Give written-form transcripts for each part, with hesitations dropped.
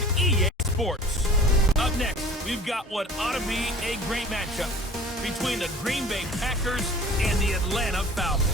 on EA Sports. Up next, we've got what ought to be a great matchup between the Green Bay Packers and the Atlanta Falcons.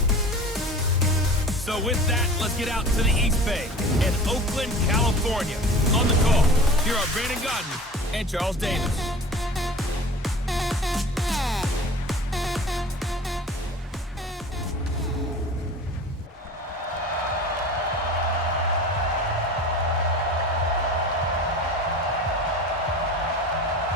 So with that, let's get out to the East Bay in Oakland, California. On the call, here are Brandon Gaudin and Charles Davis.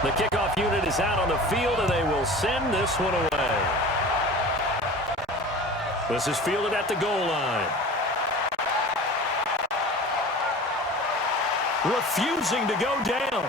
The kickoff unit is out on the field, and they will send this one away. This is fielded at the goal line. Refusing to go down.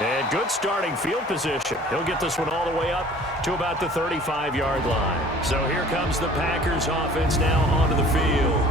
And good starting field position. He'll get this one all the way up to about the 35-yard line. So here comes the Packers offense now onto the field.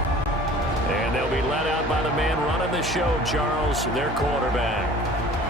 And they'll be led out by the man running the show, Charles, their quarterback.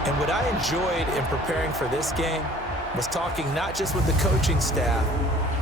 And what I enjoyed in preparing for this game was talking not just with the coaching staff,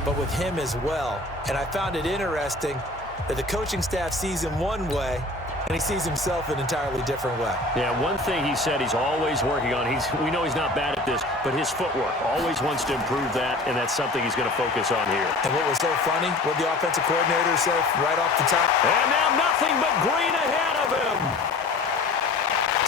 but with him as well. And I found it interesting that the coaching staff sees him one way, and he sees himself an entirely different way. Yeah, one thing he said he's always working on, we know he's not bad at this, but his footwork, always wants to improve that, and that's something he's going to focus on here. And what was so funny, what the offensive coordinator said right off the top? And now nothing but green ahead of him.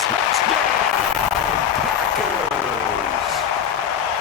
Touchdown!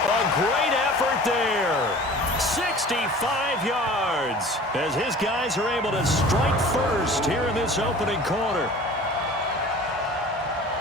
A great effort there. 65 yards as his guys are able to strike first here in this opening quarter.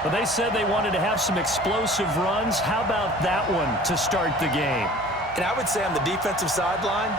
Well, they said they wanted to have some explosive runs. How about that one to start the game? And I would say on the defensive sideline,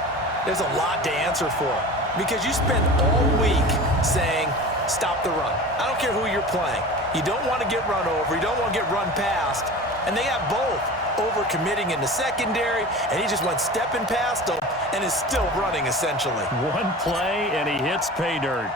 there's a lot to answer for. Because you spend all week saying, stop the run. I don't care who you're playing. You don't want to get run over. You don't want to get run past. And they got both. Overcommitting in the secondary, and he just went stepping past them and is still running, essentially. One play, and he hits pay dirt.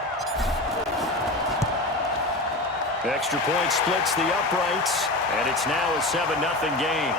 Extra point splits the uprights, and it's now a 7-0 game.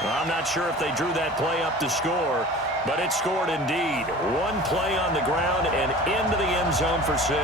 Well, I'm not sure if they drew that play up to score, but it scored indeed. One play on the ground and into the end zone for 6.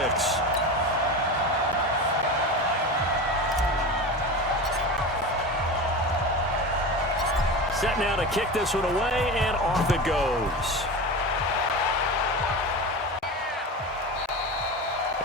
Set now to kick this one away, and off it goes.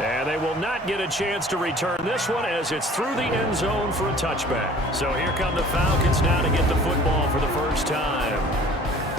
And they will not get a chance to return this one as it's through the end zone for a touchback. So here come the Falcons now to get the football for the first time.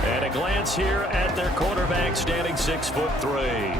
And a glance here at their quarterback standing 6'3".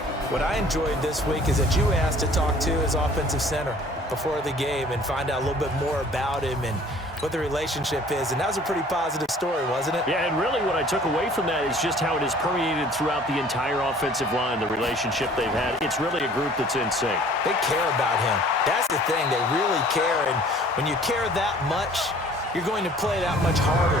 What I enjoyed this week is that you asked to talk to his offensive center before the game and find out a little bit more about him and what the relationship is, and that was a pretty positive story, wasn't it? Yeah, and really what I took away from that is just how it is permeated throughout the entire offensive line, the relationship they've had. It's really a group that's in sync. They care about him. That's the thing. They really care, and when you care that much, you're going to play that much harder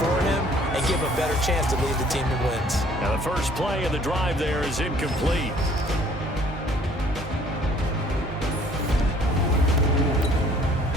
for him and give him a better chance to lead the team to wins. Now the first play of the drive there is incomplete.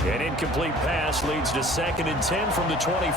An incomplete pass leads to 2nd and 10 from the 25.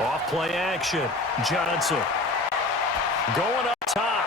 Off play action. Johnson going up top.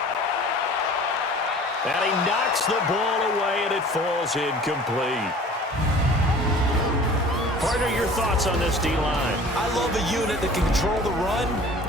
And he knocks the ball away, and it falls incomplete. Partner, your thoughts on this D-line? I love a unit that can control the run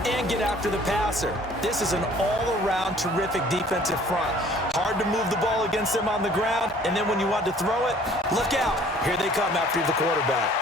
and get after the passer. This is an all-around terrific defensive front. Hard to move the ball against them on the ground, and then when you want to throw it, look out. Here they come after the quarterback.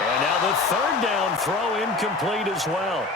And now the 3rd down throw incomplete as well.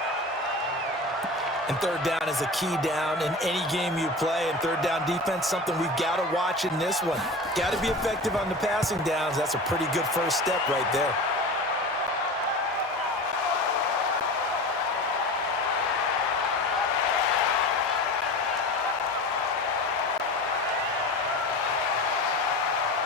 And 3rd down is a key down in any game you play. And 3rd down defense, something we've got to watch in this one. Got to be effective on the passing downs. That's a pretty good first step right there.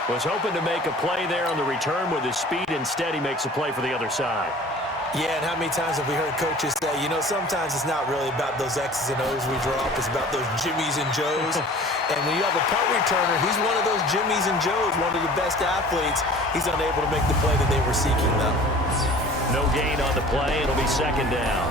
Was hoping to make a play there on the return with his speed. Instead, he makes a play for the other side. Yeah, and how many times have we heard coaches say, you know, sometimes it's not really about those X's and O's we draw up. It's about those Jimmies and Joes. And when you have a punt returner, he's one of those Jimmies and Joes, one of the best athletes. He's unable to make the play that they were seeking, though. No gain on the play. It'll be second down.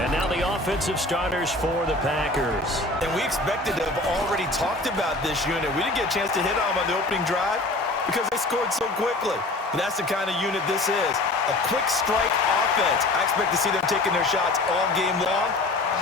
And now the offensive starters for the Packers. And we expected to have already talked about this unit. We didn't get a chance to hit on them on the opening drive because they scored so quickly. But that's the kind of unit this is. A quick strike offense. I expect to see them taking their shots all game long.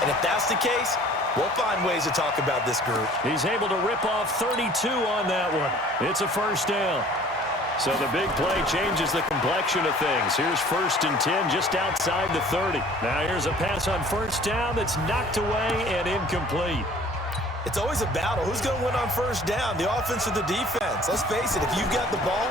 And if that's the case, we'll find ways to talk about this group. He's able to rip off 32 on that one. It's a first down. So the big play changes the complexion of things. Here's 1st and 10 just outside the 30. Now here's a pass on first down that's knocked away and incomplete. It's always a battle. Who's going to win on first down, the offense or the defense? Let's face it, if you've got the ball,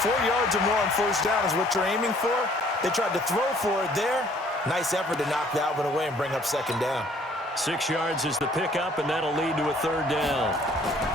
4 yards or more on first down is what you're aiming for. They tried to throw for it there. Nice effort to knock that one away and bring up second down. 6 yards is the pickup, and that'll lead to a third down.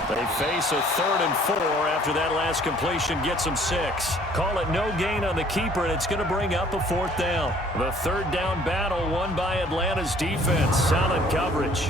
They face a 3rd and 4 after that last completion gets them 6. Call it no gain on the keeper, and it's going to bring up a 4th down. The 3rd down battle won by Atlanta's defense. Solid coverage.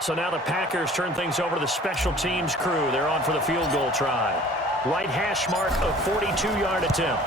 So now the Packers turn things over to the special teams crew. They're on for the field goal try. Right hash mark, a 42-yard attempt.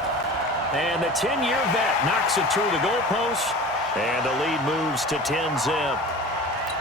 And the 10-year vet knocks it through the goalpost. And the lead moves to 10-zip.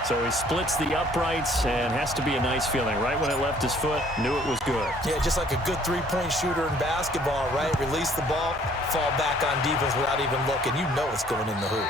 So he splits the uprights and has to be a nice feeling. Right when it left his foot, knew it was good. Yeah, just like a good three-point shooter in basketball, right? Release the ball, fall back on defense without even looking. You know it's going in the hoop.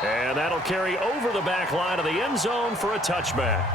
And that'll carry over the back line of the end zone for a touchback.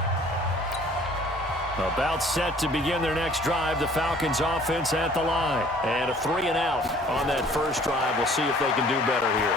About set to begin their next drive, the Falcons offense at the line. And a 3-and-out on that first drive. We'll see if they can do better here.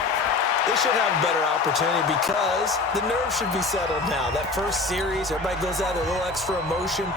They should have a better opportunity because the nerves should be settled now. That first series, everybody goes out with a little extra emotion.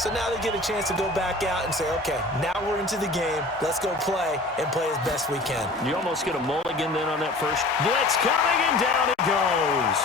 So now they get a chance to go back out and say, okay, now we're into the game. Let's go play and play as best we can. You almost get a mulligan then on that first. Blitz coming, and down it goes.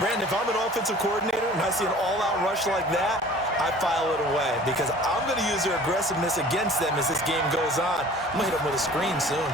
Brandon, if I'm an offensive coordinator and I see an all-out rush like that, I file it away because I'm going to use their aggressiveness against them as this game goes on. I'm going to hit them with a screen soon.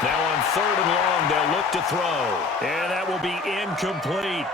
Now on 3rd and long, they'll look to throw. And that will be incomplete.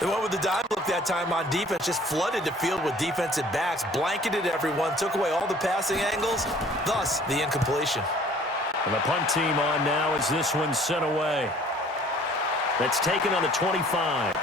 They went with the dime look that time on defense, just flooded the field with defensive backs, blanketed everyone, took away all the passing angles, thus the incompletion. And the punt team on now as this one's sent away. That's taken on the 25.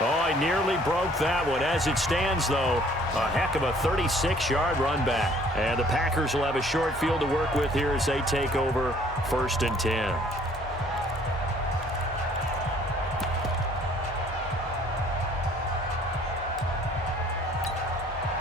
Oh, I nearly broke that one. As it stands, though, a heck of a 36-yard run back. And the Packers will have a short field to work with here as they take over 1st and 10.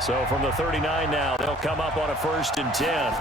So from the 39 now, they'll come up on a 1st and 10.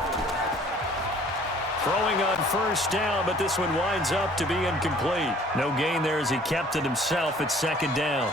Throwing on first down, but this one winds up to be incomplete. No gain there as he kept it himself at 2nd down.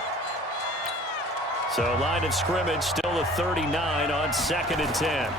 So line of scrimmage still the 39 on 2nd and 10.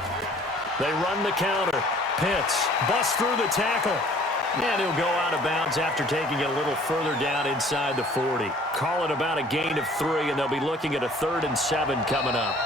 They run the counter. Pitts busts through the tackle. And he'll go out of bounds after taking it a little further down inside the 40. Call it about a gain of 3, and they'll be looking at a 3rd and 7 coming up.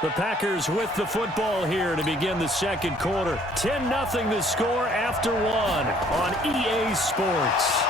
The Packers with the football here to begin the second quarter. 10-0 the score after 1 on EA Sports.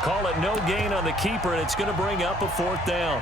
Call it no gain on the keeper, and it's going to bring up a 4th down.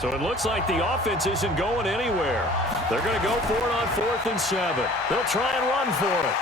So it looks like the offense isn't going anywhere. They're going to go for it on 4th and 7. They'll try and run for it.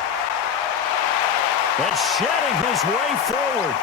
And shedding his way forward.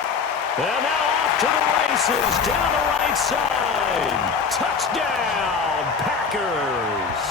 And now off to the races, down the right side. Touchdown, Packers.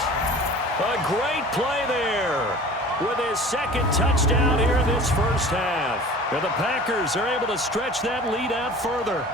A great play there with his second touchdown here in this first half. And the Packers are able to stretch that lead out further.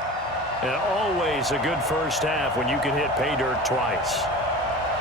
And always a good first half when you can hit pay dirt twice.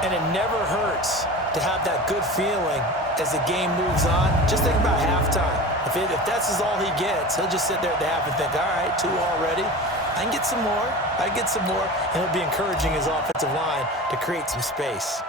And it never hurts to have that good feeling as the game moves on. Just think about halftime. If that's all he gets, he'll just sit there at the half and think, all right, 2 already. I can get some more. I can get some more. And he'll be encouraging his offensive line to create some space.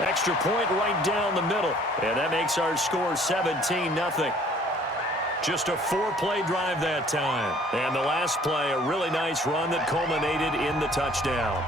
Extra point right down the middle. And that makes our score 17-0. Just a 4-play drive that time. And the last play, a really nice run that culminated in the touchdown.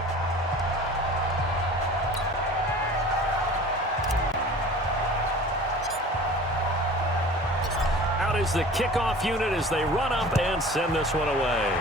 Out is the kickoff unit as they run up and send this one away.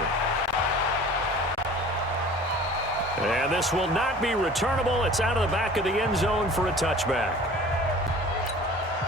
And this will not be returnable. It's out of the back of the end zone for a touchback.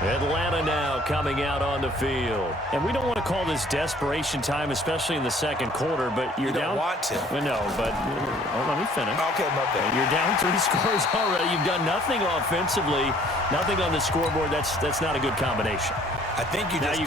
Atlanta now coming out on the field. And we don't want to call this desperation time, especially in the second quarter, but you're down. You don't want to. Well, no, but let me finish. Okay, my bad. You're down 3 scores already. You've done nothing offensively, nothing on the scoreboard. That's not a good combination. I think you just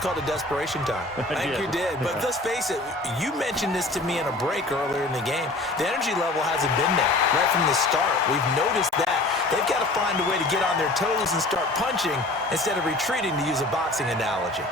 called it desperation time. I think you did. But let's face it, you mentioned this to me in a break earlier in the game. The energy level hasn't been there right from the start. We've noticed that. They've got to find a way to get on their toes and start punching instead of retreating, to use a boxing analogy.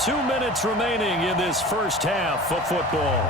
Two minutes remaining in this first half of football.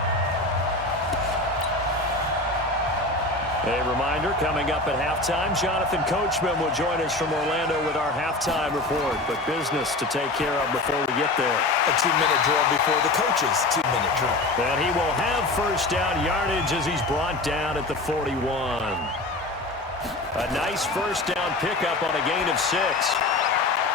A reminder, coming up at halftime, Jonathan Coachman will join us from Orlando with our halftime report. But business to take care of before we get there. A 2-minute drill before the coach's 2-minute drill. And he will have first down yardage as he's brought down at the 41. A nice first down pickup on a gain of 6.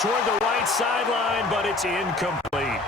Toward the right sideline, but it's incomplete.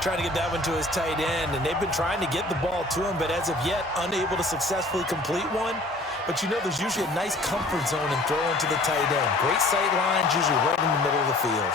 Trying to get that one to his tight end, and they've been trying to get the ball to him, but as of yet, unable to successfully complete one. But you know there's usually a nice comfort zone in throwing to the tight end. Great sight lines, usually right in the middle of the field.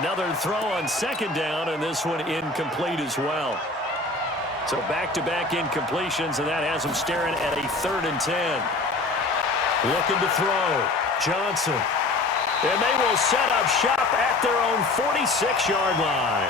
Another throw on second down, and this one incomplete as well. So back-to-back incompletions, and that has him staring at a 3rd and 10. Looking to throw. Johnson. And they will set up shop at their own 46-yard line.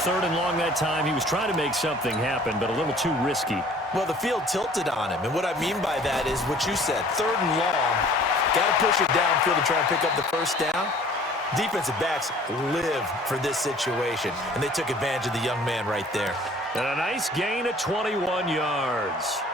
3rd and long that time. He was trying to make something happen, but a little too risky. Well, the field tilted on him, and what I mean by that is what you said. 3rd and long. Got to push it downfield to try and pick up the first down. Defensive backs live for this situation, and they took advantage of the young man right there. And a nice gain at 21 yards.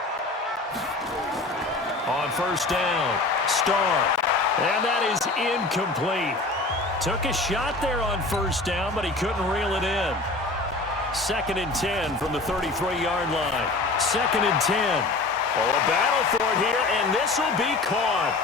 On first down, Starr. And that is incomplete. Took a shot there on first down, but he couldn't reel it in. 2nd and 10 from the 33-yard line. 2nd and 10. Oh, a battle for it here, and this will be caught.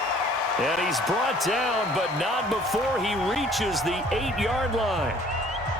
And he's brought down, but not before he reaches the 8-yard line.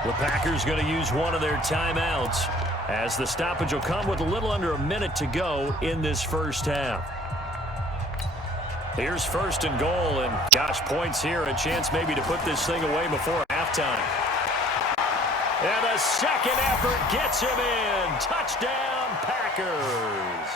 The Packers going to use one of their timeouts, as the stoppage will come with a little under a minute to go in this first half. Here's 1st and goal, and gosh, points here, a chance maybe to put this thing away before halftime. And a second effort gets him in. Touchdown, Packers.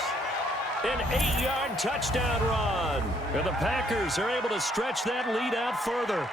An 8-yard touchdown run. And the Packers are able to stretch that lead out further.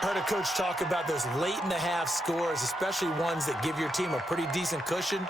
Heard a coach talk about those late-in-the-half scores, especially ones that give your team a pretty decent cushion.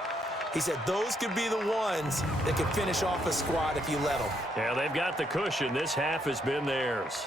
He said those could be the ones that could finish off a squad if you let them. Yeah, they've got the cushion. This half has been theirs.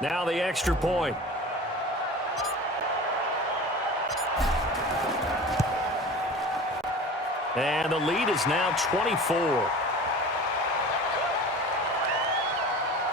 Now the extra point. And the lead is now 24.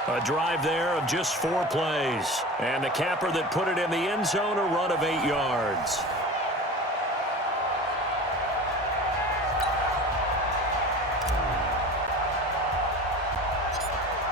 A drive there of just 4 plays. And the capper that put it in the end zone, a run of 8 yards.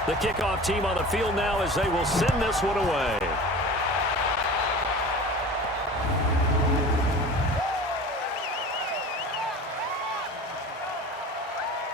The kickoff team on the field now as they will send this one away.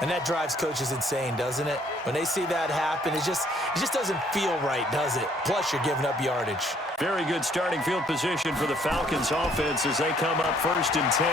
And that drives coaches insane, doesn't it? When they see that happen, it just doesn't feel right, does it? Plus, you're giving up yardage. Very good starting field position for the Falcons offense as they come up 1st and 10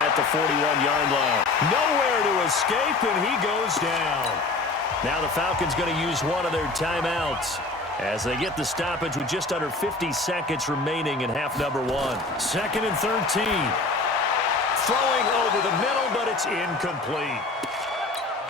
at the 41-yard line. Nowhere to escape, and he goes down. Now the Falcons going to use one of their timeouts as they get the stoppage with just under 50 seconds remaining in half number 1. 2nd and 13. Throwing over the middle, but it's incomplete.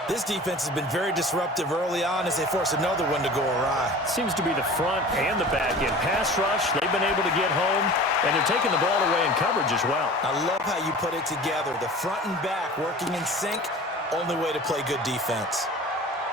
This defense has been very disruptive early on as they force another one to go awry. Seems to be the front and the back end. Pass rush, they've been able to get home, and they're taking the ball away in coverage as well. I love how you put it together. The front and back working in sync, only way to play good defense.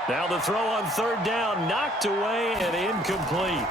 Now the throw on 3rd down, knocked away and incomplete.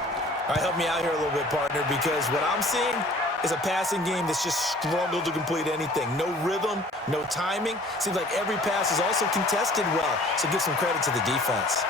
All right, help me out here a little bit, partner, because what I'm seeing is a passing game that's just struggled to complete anything. No rhythm, no timing. Seems like every pass is also contested well, so give some credit to the defense.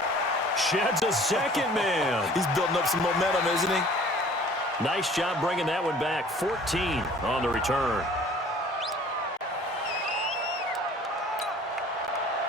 Sheds a second man. He's building up some momentum, isn't he? Nice job bringing that one back. 14 on the return.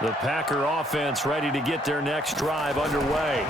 The Packer offense ready to get their next drive underway.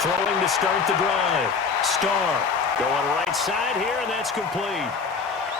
Throwing to start the drive. Starr going right side here, and that's complete.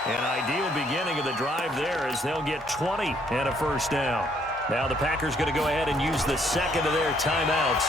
An ideal beginning of the drive there as they'll get 20 and a 1st down. Now the Packers going to go ahead and use the 2nd of their timeouts.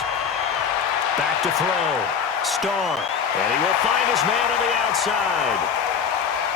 Back to throw. Starr. And he will find his man on the outside.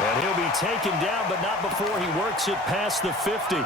And he'll be taken down, but not before he works it past the 50.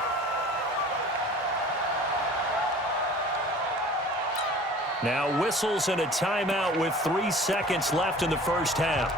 Now whistles and a timeout with 3 seconds left in the 1st half.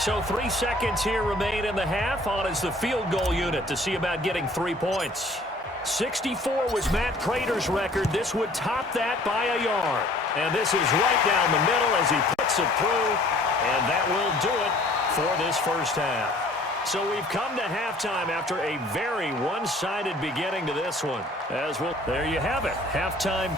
So 3 seconds here remain in the half. On is the field goal unit to see about getting 3 points. 64 was Matt Prater's record. This would top that by a yard. And this is right down the middle as he puts it through. And that will do it for this 1st half. So we've come to halftime after a very one-sided beginning to this one. There you have it. Halftime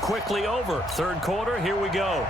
quickly over. 3rd quarter, here we go.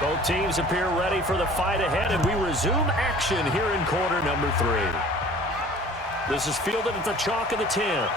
Both teams appear ready for the fight ahead, and we resume action here in quarter number 3. This is fielded at the chalk of the 10.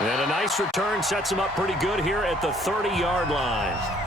And a nice return sets him up pretty good here at the 30-yard line.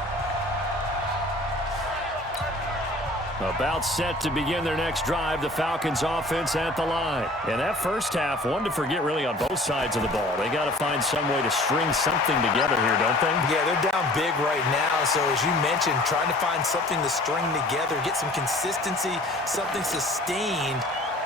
About set to begin their next drive, the Falcons offense at the line. And that 1st half, one to forget really on both sides of the ball. They got to find some way to string something together here, don't they? Yeah, they're down big right now. So as you mentioned, trying to find something to string together, get some consistency, something sustained,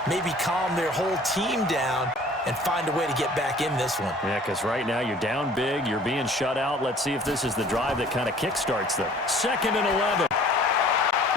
maybe calm their whole team down and find a way to get back in this one. Yeah, because right now you're down big, you're being shut out. Let's see if this is the drive that kind of kickstarts them. 2nd and 11.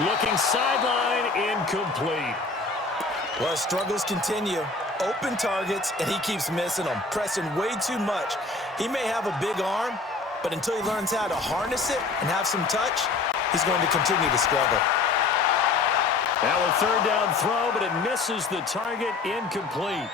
Looking sideline, incomplete. Well, struggles continue. Open targets, and he keeps missing them, pressing way too much. He may have a big arm, but until he learns how to harness it and have some touch, he's going to continue to struggle. Now a 3rd down throw, but it misses the target, incomplete.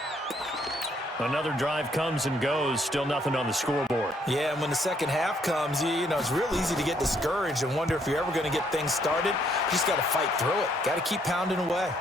Another drive comes and goes, still nothing on the scoreboard. Yeah, and when the 2nd half comes, you know, it's real easy to get discouraged and wonder if you're ever going to get things started. You just got to fight through it. Got to keep pounding away.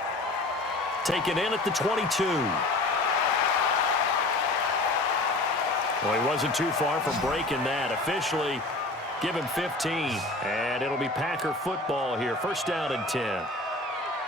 Taken in at the 22. Well, he wasn't too far from breaking that. Officially, give him 15, and it'll be Packer football here. 1st down and 10.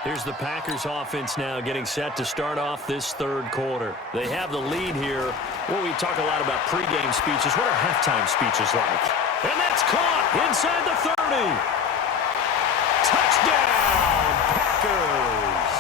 Here's the Packers offense now getting set to start off this 3rd quarter. They have the lead here. Well, we talk a lot about pregame speeches. What are halftime speeches like? And that's caught inside the 30. Touchdown, Packers.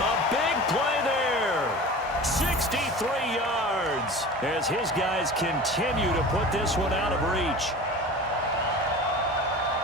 A big play there. 63 yards as his guys continue to put this one out of reach.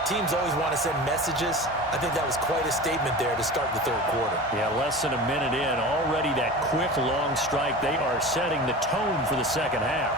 Teams always want to send messages. I think that was quite a statement there to start the 3rd quarter. Yeah, less than a minute in. Already that quick, long strike. They are setting the tone for the 2nd half.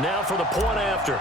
Now for the point after.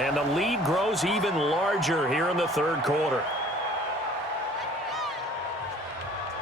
And the lead grows even larger here in the third quarter.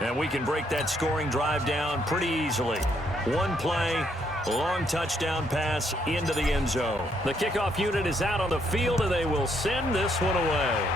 And we can break that scoring drive down pretty easily. One play, long touchdown pass into the end zone. The kickoff unit is out on the field, and they will send this one away.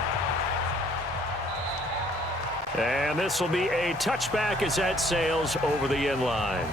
And this will be a touchback as that sails over the end line.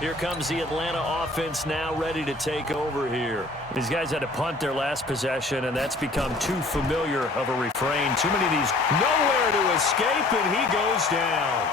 Here comes the Atlanta offense now ready to take over here. These guys had to punt their last possession, and that's become too familiar of a refrain. Too many of these, nowhere to escape, and he goes down.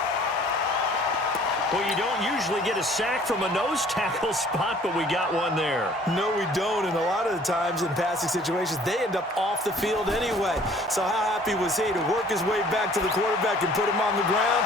Well, you don't usually get a sack from a nose tackle spot, but we got one there. No, we don't, and a lot of the times in passing situations, they end up off the field anyway. So how happy was he to work his way back to the quarterback and put him on the ground?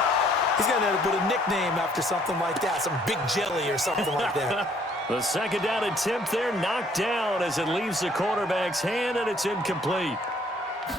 He's going to have to put a nickname after something like that, some Big Jelly or something like that. The second down attempt there knocked down as it leaves the quarterback's hand, and it's incomplete.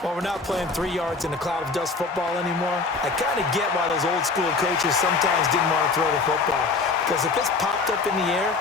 Well, we're not playing 3 yards in a cloud of dust football anymore. I kind of get why those old school coaches sometimes didn't want to throw the football. Because if it's popped up in the air,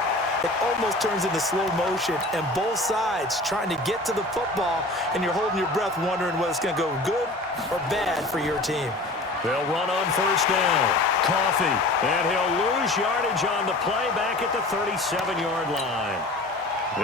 it almost turns into slow motion, and both sides trying to get to the football, and you're holding your breath wondering whether it's going to go good or bad for your team. They'll run on first down. Coffee, and he'll lose yardage on the play back at the 37-yard line.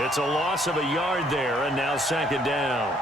It's a loss of a yard there, and now second down.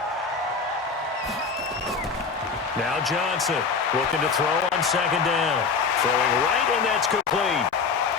Now Johnson looking to throw on second down. Throwing right, and that's complete.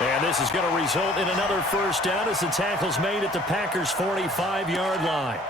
And this is going to result in another first down as the tackle's made at the Packers' 45-yard line.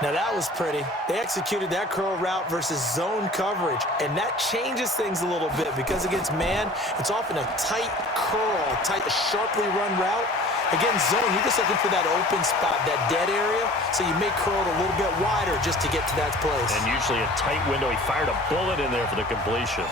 Now that was pretty. They executed that curl route versus zone coverage, and that changes things a little bit because against man, it's often a tight curl, a sharply run route. Against zone, you're just looking for that open spot, that dead area, so you may curl it a little bit wider just to get to that place. And usually a tight window. He fired a bullet in there for the completion.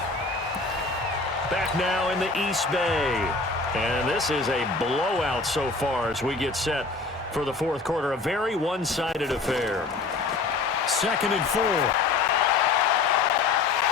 Back now in the East Bay. And this is a blowout so far as we get set for the fourth quarter. A very one-sided affair. 2nd and 4.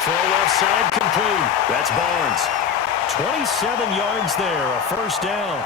Throw left side complete. That's Barnes. 27 yards there, a first down.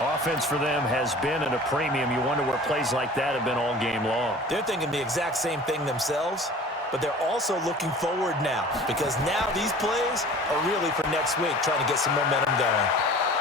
Offense for them has been at a premium. You wonder where plays like that have been all game long. They're thinking the exact same thing themselves, but they're also looking forward now because now these plays are really for next week, trying to get some momentum going.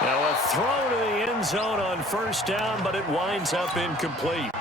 Now a throw to the end zone on first down, but it winds up incomplete.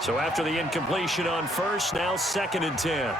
So after the incompletion on first, now 2nd and 10.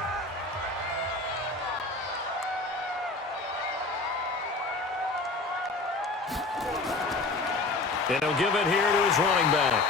And he'll give it here to his running back.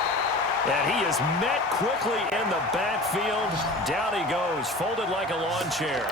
And he is met quickly in the backfield. Down he goes, folded like a lawn chair.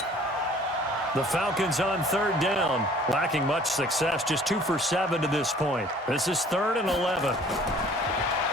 The Falcons on 3rd down, lacking much success, just 2 for 7 to this point. This is 3rd and 11.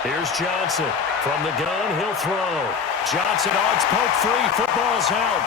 Here's Johnson. From the gun, he'll throw. Johnson odds poke free. Football's out.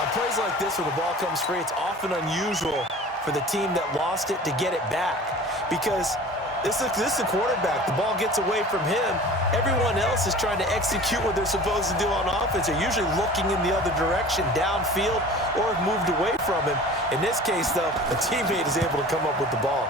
On plays like this where the ball comes free, it's often unusual for the team that lost it to get it back because this is the quarterback. The ball gets away from him. Everyone else is trying to execute what they're supposed to do on offense. They're usually looking in the other direction, downfield, or have moved away from him. In this case, though, a teammate is able to come up with the ball.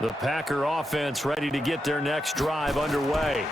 The Packer offense ready to get their next drive underway.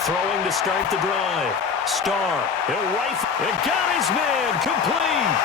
Throwing to start the drive. Starr, he'll rifle. It got his man. Complete.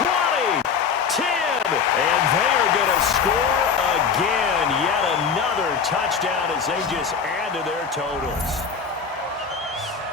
20, 10, and they are going to score again. Yet another touchdown as they just add to their totals.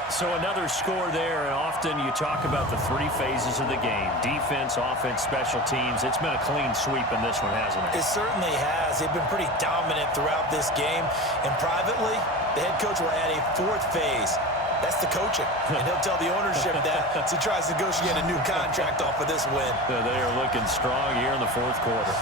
So another score there, and often you talk about the 3 phases of the game. Defense, offense, special teams. It's been a clean sweep in this one, hasn't it? It certainly has. They've been pretty dominant throughout this game. And privately, the head coach will add a 4th phase. That's the coaching. And he'll tell the ownership that as he tries to negotiate a new contract off of this win. They are looking strong here in the fourth quarter.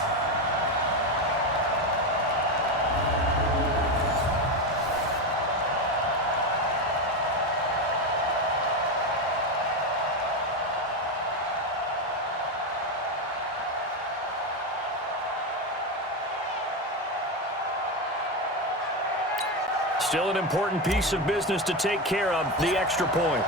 Still an important piece of business to take care of, the extra point.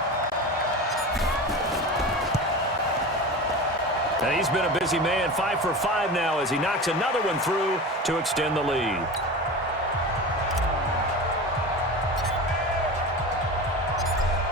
And he's been a busy man, 5 for 5 now as he knocks another one through to extend the lead.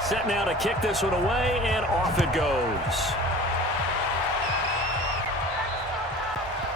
Set now to kick this one away, and off it goes.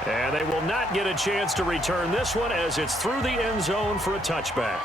And they will not get a chance to return this one as it's through the end zone for a touchback.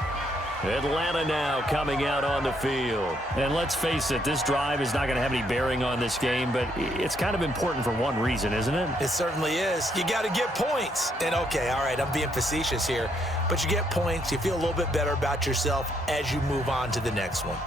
Atlanta now coming out on the field. And let's face it, this drive is not going to have any bearing on this game, but it's kind of important for one reason, isn't it? It certainly is. You got to get points. And, okay, all right, I'm being facetious here, but you get points. You feel a little bit better about yourself as you move on to the next one.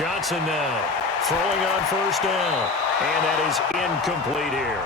Johnson now throwing on first down, and that is incomplete here.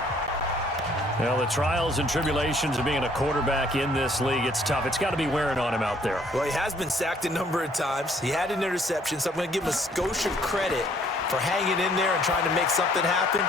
Well, the trials and tribulations of being a quarterback in this league, it's tough. It's got to be wearing on him out there. Well, he has been sacked a number of times. He had an interception, so I'm going to give him a skosh of credit for hanging in there and trying to make something happen,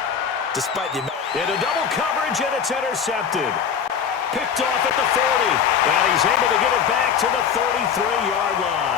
despite the amount. Into double coverage, and it's intercepted. Picked off at the 40, and he's able to get it back to the 33-yard line.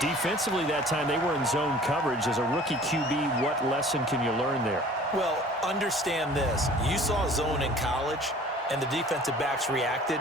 Defensively that time, they were in zone coverage. As a rookie QB, what lesson can you learn there? Well, understand this. You saw zone in college, and the defensive backs reacted,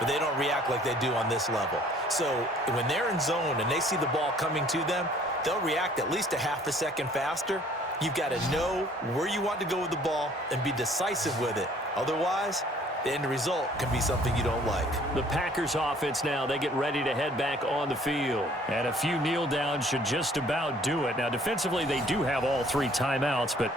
but they don't react like they do on this level. So when they're in zone and they see the ball coming to them, they'll react at least a half a second faster. You've got to know where you want to go with the ball and be decisive with it. Otherwise, the end result can be something you don't like. The Packers offense now, they get ready to head back on the field. And a few kneel downs should just about do it. Now, defensively, they do have all 3 timeouts, but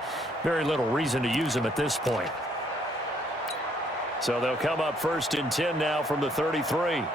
very little reason to use them at this point. So they'll come up 1st and 10 now from the 33.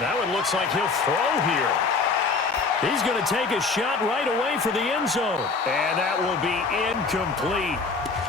That one looks like he'll throw here. He's going to take a shot right away for the end zone. And that will be incomplete.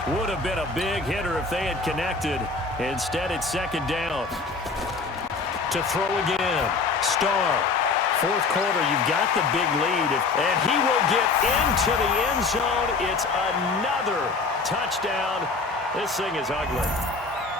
Would have been a big hitter if they had connected. Instead, it's 2nd down. To throw again. Starr. 4th quarter, you've got the big lead. And he will get into the end zone. It's another touchdown. This thing is ugly.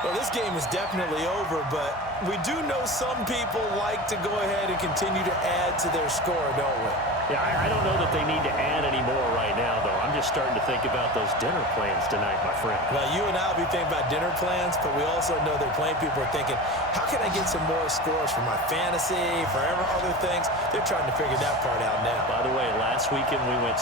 Well, this game is definitely over, but we do know some people like to go ahead and continue to add to their score, don't we? Yeah, I don't know that they need to add any more right now, though. I'm just starting to think about those dinner plans tonight, my friend. Well, you and I will be thinking about dinner plans, but we also know that plenty of people are thinking, how can I get some more scores for my fantasy, for other things? They're trying to figure that part out now. By the way, last weekend we went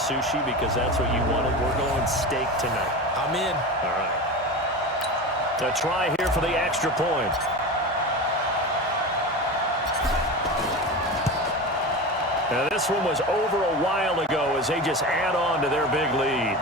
sushi because that's what you wanted. We're going steak tonight. I'm in. All right. A try here for the extra point. Now, this one was over a while ago as they just add on to their big lead.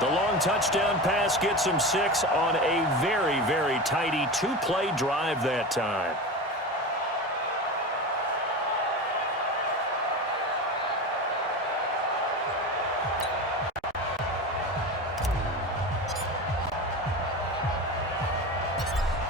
The long touchdown pass gets them 6 on a very, very tidy 2-play drive that time.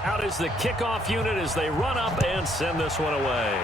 Out is the kickoff unit as they run up and send this one away.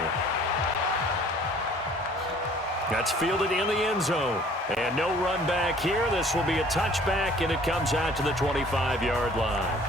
That's fielded in the end zone. And no run back here. This will be a touchback, and it comes out to the 25-yard line.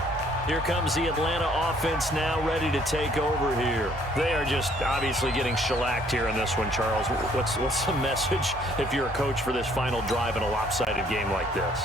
Here comes the Atlanta offense now ready to take over here. They are just obviously getting shellacked here in this one, Charles. What's the message if you're a coach for this final drive in a lopsided game like this?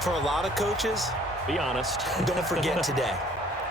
For a lot of coaches, be honest. Don't forget today.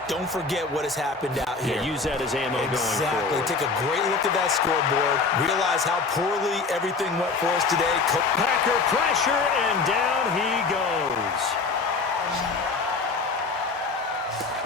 Don't forget what has happened out here. Yeah, use that as ammo going forward. Take a great look at that scoreboard. Realize how poorly everything went for us today. Packer pressure, and down he goes.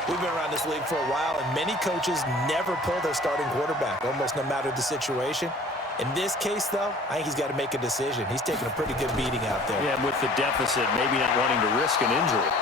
We've been around this league for a while, and many coaches never pull their starting quarterback, almost no matter the situation. In this case, though, I think he's got to make a decision. He's taking a pretty good beating out there. Yeah, with the deficit, maybe not wanting to risk an injury.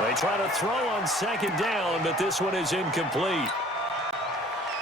They try to throw on 2nd down, but this one is incomplete.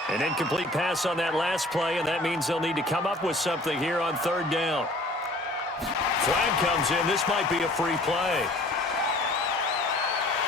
An incomplete pass on that last play, and that means they'll need to come up with something here on 3rd down. Flag comes in. This might be a free play.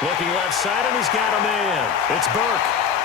Looking left side, and he's got a man. It's Burke.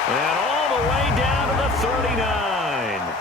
And all the way down to the 39.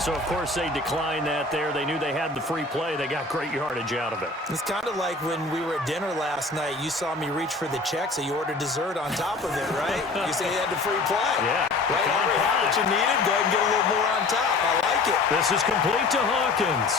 So, of course, they declined that there. They knew they had the free play. They got great yardage out of it. It's kind of like when we were at dinner last night. You saw me reach for the check, so you ordered dessert on top of it, right? You say you had the free play. Yeah. Right? You already had what you needed. Go ahead and get a little more on top. I like it. This is complete to Hawkins.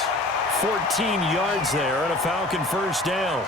14 yards there and a Falcon first down.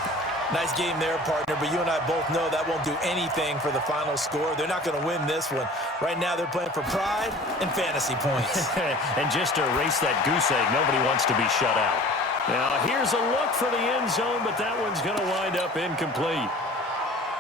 Nice game there, partner, but you and I both know that won't do anything for the final score. They're not going to win this one. Right now they're playing for pride and fantasy points. And just to erase that goose egg, nobody wants to be shut out. Now here's a look for the end zone, but that one's going to wind up incomplete.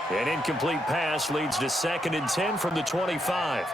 An incomplete pass leads to 2nd and 10 from the 25.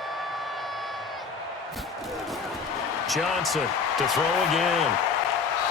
Johnson to throw again.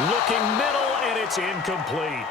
Looking middle, and it's incomplete.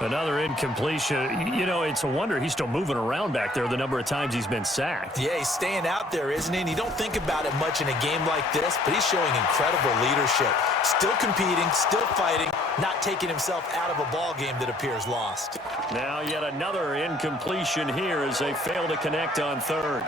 Another incompletion. You know, it's a wonder he's still moving around back there the number of times he's been sacked. Yeah, he's staying out there, isn't he? And you don't think about it much in a game like this, but he's showing incredible leadership. Still competing, still fighting, not taking himself out of a ball game that appears lost. Now yet another incompletion here as they fail to connect on 3rd.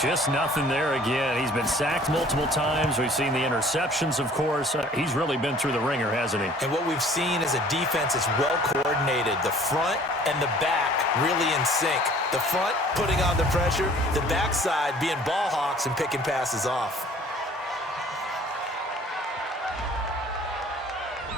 Just nothing there again. He's been sacked multiple times. We've seen the interceptions, of course. He's really been through the ringer, hasn't he? And what we've seen is a defense that's well coordinated. The front and the back really in sync. The front putting on the pressure, the backside being ball hawks and picking passes off.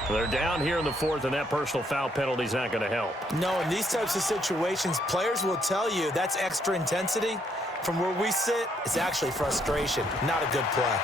They're down here in the 4th, and that personal foul penalty is not going to help. No, in these types of situations, players will tell you that's extra intensity. From where we sit, it's actually frustration. Not a good play.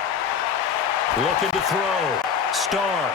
Looking to throw. Starr.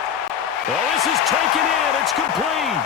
Well, this is taken in. It's complete.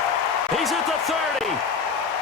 He's at the 30.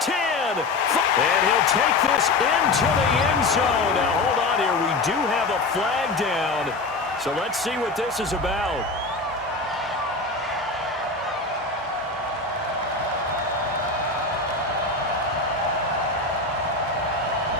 10. And he'll take this into the end zone. Now, hold on here. We do have a flag down. So let's see what this is about.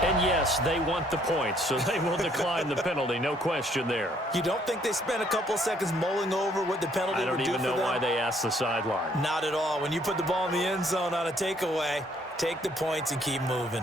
And yes, they want the points, so they will decline the penalty. No question there. You don't think they spent a couple of seconds mulling over what the penalty would do for them? I don't even know why they asked the sideline. Not at all. When you put the ball in the end zone on a takeaway, take the points and keep moving.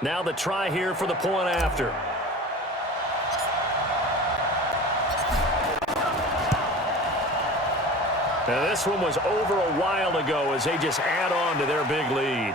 Now the try here for the point after. Now this one was over a while ago as they just add on to their big lead.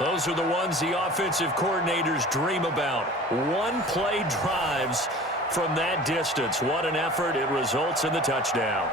Those are the ones the offensive coordinators dream about. One-play drives from that distance. What an effort. It results in the touchdown.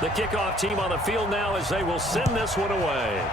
The kickoff team on the field now as they will send this one away.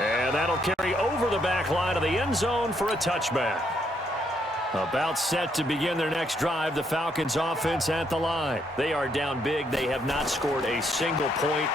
And that'll carry over the back line of the end zone for a touchback. About set to begin their next drive, the Falcons offense at the line. They are down big. They have not scored a single point.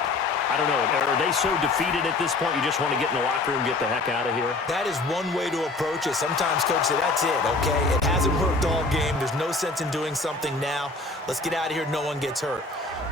I don't know. Are they so defeated at this point you just want to get in the locker room and get the heck out of here? That is one way to approach it. Sometimes coaches say, that's it, okay? It hasn't worked all game. There's no sense in doing something now. Let's get out of here. No one gets hurt.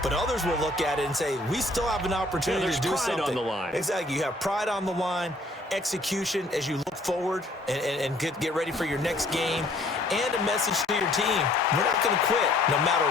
But others will look at it and say, we still have an opportunity to do something. There's pride on the line. Exactly. You have pride on the line, execution as you look forward and get ready for your next game, and a message to your team. We're not going to quit. No matter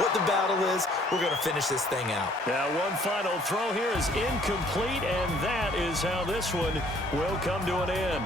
what the battle is, we're going to finish this thing out. Now, one final throw here is incomplete, and that is how this one will come to an end.